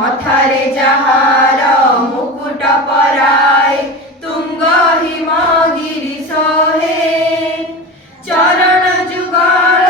मथारे जाहार मुकुट पराए तुंग हिमगिरि सोहे चरण जुगल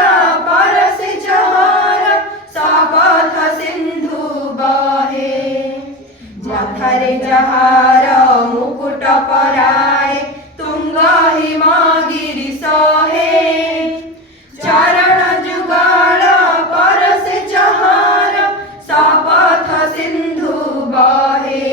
परसे चहर शपथ सिंधु बहे मथारे जाहार मुकुट पराए तुंग हिमगिरि सोहे चरण जुगल परसे चहर शपथ सिंधु बहे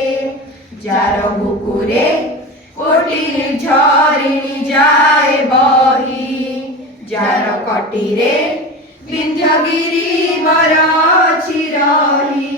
जार बुकुरे कोटि झरिणी जाए बही जार कटिरे विंध्यगिरि वर अछि रही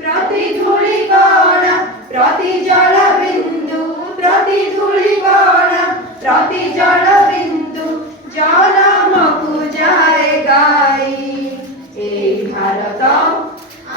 प्रति धूलि कण प्रति जल बिंदु प्रति धूलि कण प्रति जल बिंदु जनमकु जाए गाई ए भारत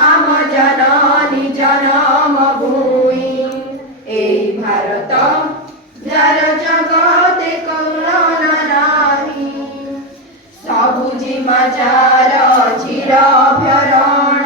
आम जननी जनम भूमि ए भारत जार जगते कौन नाही सबुजिमा जार चिर भरण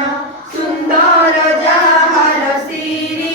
सुंदर जाहार सिरी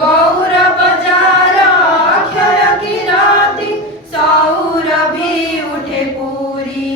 गौरव जार अक्षय किराती सौरभी उठे पूरी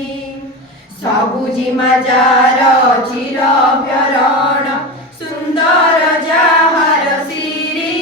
सबुजिमा जार चिर भरण सुंदर जाहार सिरी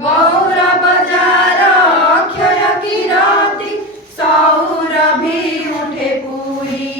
गौरव जार अक्षय किराती सौरभी उठे पूरी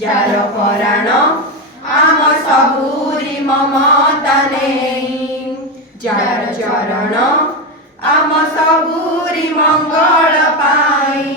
जार पराण आम सबुरी ममता नेई जार चरण आम सबुरी मंगल पाई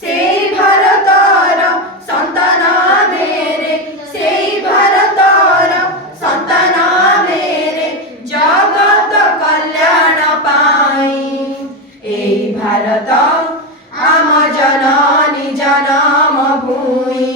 से भारतर संतान मेरे से भारतर संतान मेरे जगत कल्याण पाई ए भारत आम जननी जनम भूमि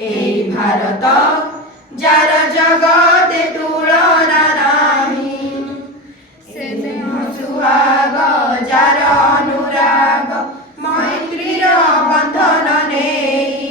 ए भारत जार जगते तुलना नाही से सुहाग जार अनुराग मैत्रीर बंधन नेई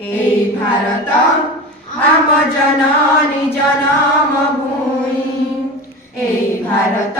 ए भारत आम जननी जनम भूमि ए भारत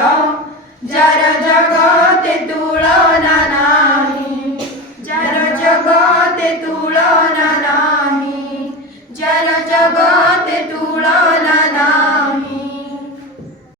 जार जगते तुलना